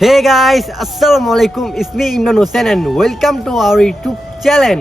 Hey guys, Assalamualaikum. It's me Imran Hussain and welcome to our YouTube channel.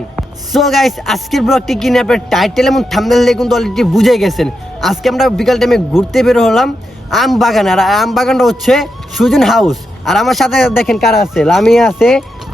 So guys, আজকের ব্লগটি কিনে আপনার title এবং thumbnail দেখে কিন্তু অলরেডি বুঝে গেছেন। আজকে আমরা বিকাল টাইমে ঘুরতে বের হলাম আম বাগান, আর আম বাগানটা হচ্ছে সুজন হাউস। আর আমার সাথে দেখেন কারা আছে, লামিয়া আছে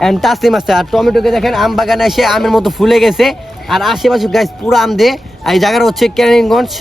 এন্ড তাসলিম আছে। আর টমেটোকে দেখেন আম বাগানে এসে আমের মতো ফুলে গেছে। আর আশেপাশে গাইস পুরো আম দিয়ে। আর এই জায়গাটা হচ্ছে কেরানীগঞ্জ,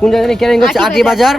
কোন জায়গায়? কেরানীগঞ্জ আটি বাজার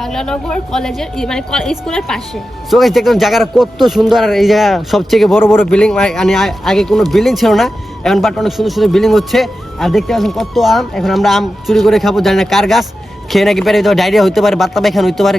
বাংলানগর কলেজের মানে স্কুলের পাশে। সো গাইস দেখুন জায়গাটা কত সুন্দর। আর এই জায়গা সবথেকে বড় বড় বিল্ডিং, মানে আগে কোনো বিল্ডিং ছিল না, এখন বাট অনেক সুন্দর সুন্দর বিল্ডিং হচ্ছে। আর দেখতে পাচ্ছেন কত আম। এখন আমরা আম চুরি করে খাবো, জানি না কার গাছ, খেয়ে নাকি পেরে তো ডায়রিয়া হতে পারে, বাচ্চা পায়খানা হতে পারে।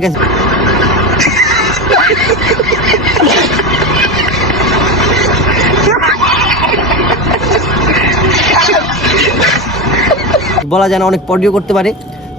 বলা যায় না, অনেক পডিও করতে পারে।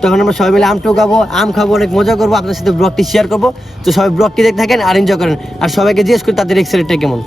তখন আমরা সবাই মিলে আম টোকাবো, আম খাবো, অনেক মজা করবো, আপনার সাথে ব্লগটি শেয়ার করবো। তো সবাই ব্লগটি দেখতে থাকেন আর এনজয় করেন। আর সবাইকে জিজ্ঞেস করি তাদের এক্সিলেন্টটা কেমন।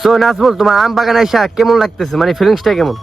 সো নাজমুল, তোমার আম বাগানে এসে কেমন লাগতেছে, মানে ফিলিংসটা কেমন?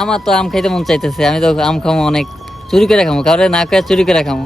আমার তো আম খাইতে মন চাইতেছে, আমি তো আম খাবো, অনেক চুরি করে খাবো, কারণে না করে চুরি করে খাবো।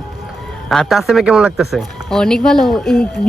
আর তাসিমে কেমন লাগতেছে? অনেক ভালো।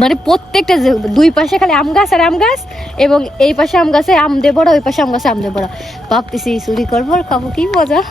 মানে প্রত্যেকটা দুই পাশে খালি আম গাছ আর আম গাছ, এবং এই পাশে আম গাছে আম দিয়ে বড়, ওই পাশে আম গাছে আম দিয়ে বড়। ভাবতেছি চুরি করবো আর খাবো, কি মজা।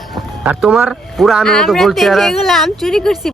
আর তোমার পুরো আমের মতো বলছে আর এগুলো আম চুরি করছি।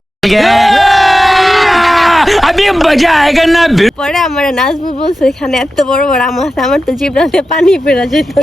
अभी मजा आएगा ना। পরে আমার নাজমুল বলছে এখানে এত বড় বড় আম আছে, আমার তো জিভটাতে পানি পেরা যেত।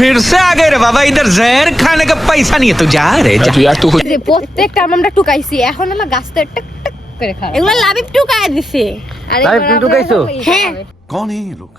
फिर से आ गए रे बाबा, इधर जहर खाने का पैसा नहीं है, तो जा रे जा। यार तू যে প্রত্যেকটা আম আমরা টুকাইছি, এখন হলো গাছটা টক টক করে খাওয়া। এগুলো লাবিব টুকায় দিছে। আর লাবিব তুমি টুকাইছো? হ্যাঁ। कौन है ये लोग?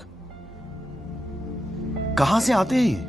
कहाँ से आते हैं?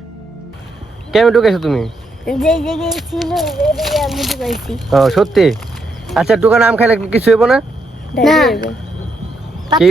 কেমন ঢুকেছো তুমি? যে জায়গায় ছিল ওই আমি টুকাইছি। ও সত্যি? আচ্ছা, দোকানে আম খাইলে কিছু হইব না? না, কি?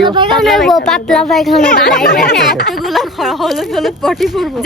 পাতলা পায়খানা এতগুলো হলুদ হলুদ পটি পড়বো।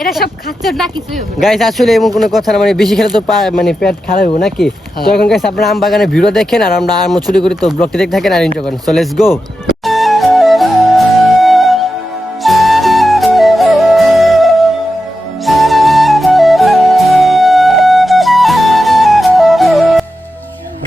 এটা সব খাচ্ছ না কিছু। গাইস আসলে এমন কোনো কথা না, মানে বেশি খেলে তো মানে পেট খারাপ হবে নাকি। তো এখন গাইস আপনারা আম বাগানে ভিডিও দেখেন আর আমরা আম চুরি করি, তো ব্লগটি দেখতে থাকেন আর এনজয় করেন। So let's go.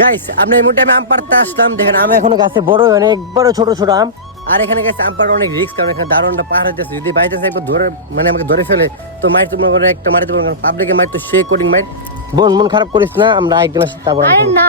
গাইস আমরা এই মুহূর্তে আম পাড়তে আসলাম। দেখেন আম এখনো গাছে বড় হয় না, একবারে ছোট ছোট আম। আর এখানে গাছ আম পাড়া অনেক রিস্ক, কারণ এখানে দারোয়ানটা পার হইতেছে। যদি বাইতে একবার ধরে মানে আমাকে ধরে ফেলে তো মাইর, তোমার করে একটা মারিতে পারবো, পাবলিকে মাইর তো সে কোডিং মাইর। বোন মন খারাপ করিস না, আমরা একদিন আসি তারপর। আরে না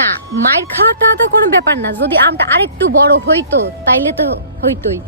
না, মাইর খাওয়াটা তো কোনো ব্যাপার না। যদি আমটা আরেকটু বড় হইতো তাইলে তো হইতোই,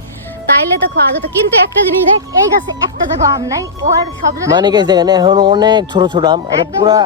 তাইলে তো খাওয়া যেত। কিন্তু একটা জিনিস দেখ, এই গাছে একটা জায়গা আম নাই, ও আর সব জায়গায় মানে গাছ দেখেন এখন অনেক ছোট ছোট আম। এটা পুরা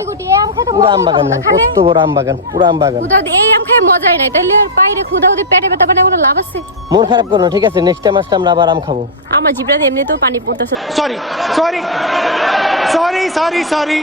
পুরো আম বাগান না, কত বড় আম বাগান, পুরো আম বাগান। খুদা এই আম খায় মজাই নাই, তাইলে আর বাইরে খুদা ওদের পেটে ব্যথা মানে কোনো লাভ আছে? মন খারাপ করো না, ঠিক আছে? নেক্সট টাইম আসলে আমরা আবার আম খাবো। আমার জিভটাতে এমনিতেও পানি পড়তেছে। Sorry sorry sorry sorry sorry.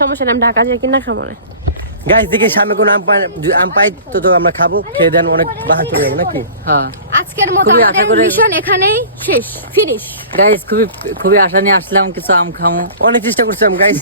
সমস্যা নেই, আমি ঢাকা যাই কিনা খাবো না। গাইস দেখি সামনে কোন আম পাই তো আমরা খাবো, খেয়ে দেন অনেক বাহার চলে যাবে নাকি। হ্যাঁ আজকের মতো খুবই আশা আমাদের করি- মিশন এখানেই শেষ, ফিনিশ। গাইস খুবই আশা নিয়ে আসলাম কিছু আম খাবো। অনেক চেষ্টা করছিলাম গাইস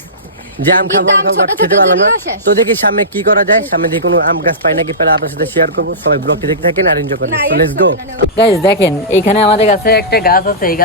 যে আম খাবো, কিন্তু আম ছোট খেতে ছোট পারলাম না। জন্য শেষ। তো দেখি সামনে কি করা যায়, সামনে দেখি কোনো আম গাছ পাই নাকি, পেলে আপনার সাথে শেয়ার করবো। সবাই ব্লগটি দেখতে থাকেন আর এনজয় করেন। So let's go. গাইস দেখেন এখানে আমাদের কাছে একটা গাছ আছে, এই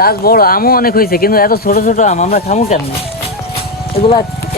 গাছ বড়, আমও অনেক হয়েছে, কিন্তু এত ছোট ছোট আম আমরা খাবো কেমন?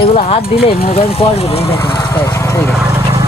এগুলা হাত দিলে মনে করেন কর দেবে। দেখেন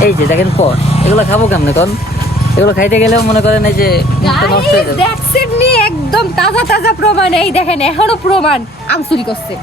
এই যে দেখেন কর, এগুলো খাবো কেমনে? কারণ এগুলো খাইতে গেলেও মনে করেন এই যে মুখটা নষ্ট হয়ে যাবে। দেখছেন নি, একদম তাজা তাজা প্রমাণ। এই দেখেন এখনো প্রমাণ আম চুরি করছে।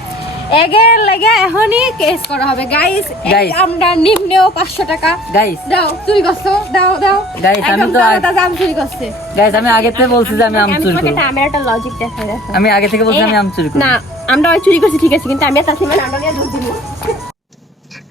এগের লাগে এখনই কেস করা হবে গাইস। Guys. আমরা নিম্নেও 500 টাকা গাইস দাও, চুরি করছো, দাও দাও। Guys, আমি একদম তো তাজা তাজা আম চুরি করছে। গাইস আমি আগে থেকে বলছি যে আমি আম চুরি তোমাকে করবো। আমার একটা লজিক দেখা দেখো। আমি আগে থেকে বলছি আমি আম চুরি করবো। না, আমরা ওই চুরি করছি ঠিক আছে, কিন্তু আমি তার সীমা আমরা নিয়ে দৌড় দিব।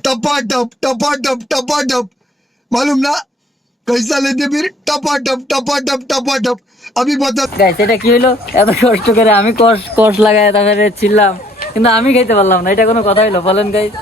टपाटप टपाटप टपाटप मालूम ना कैसा लेते फिर टपाटप टपाटप टपाटप अभी बता। গাইস এটা কি হলো? এত কষ্ট করে আমি কষ লাগায় তারপরে ছিলাম, কিন্তু আমি খাইতে পারলাম না। এটা কোনো কথা হইলো বলেন গাইস?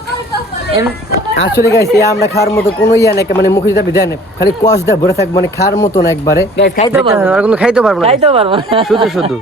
আসলে গাইস এই আমরা খাওয়ার মতো কোনো ইয়া নাই, মানে মুখে যদি দেন খালি কষ দেয় ভরে থাকবো, মানে খাওয়ার মতো না একবারে। গাইস খাইতে পারবো না, আর কোনো খাইতে পারবো না, খাইতে পারবো না। শুধু শুধু।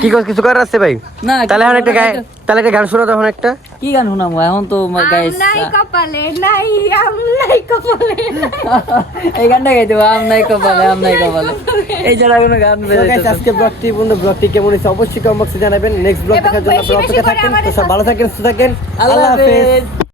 কি কিছু করার আছে ভাই? না, তাহলে এখন একটা তাহলে একটা গান শোনা তখন একটা। কি গান শোনাবো এখন তো গাইস? নাই কপালে নাই, আম নাই কপালে। এই গানটা গাইতে হবে, আম নাই কপালে, আম নাই কপালে। এই ছাড়া কোনো গান So বেরোচ্ছে guys, আজকে ব্লগটি কেমন হয়েছে অবশ্যই কমেন্ট বক্সে জানাবেন। নেক্সট ব্লগ এবং দেখার জন্য বেশি আপনারা বেশি অপেক্ষা করে থাকেন। আমাদের তো সব ভালো থাকেন, সুস্থ থাকেন। আল্লাহ আল্লাহ হাফেজ। হাফেজ।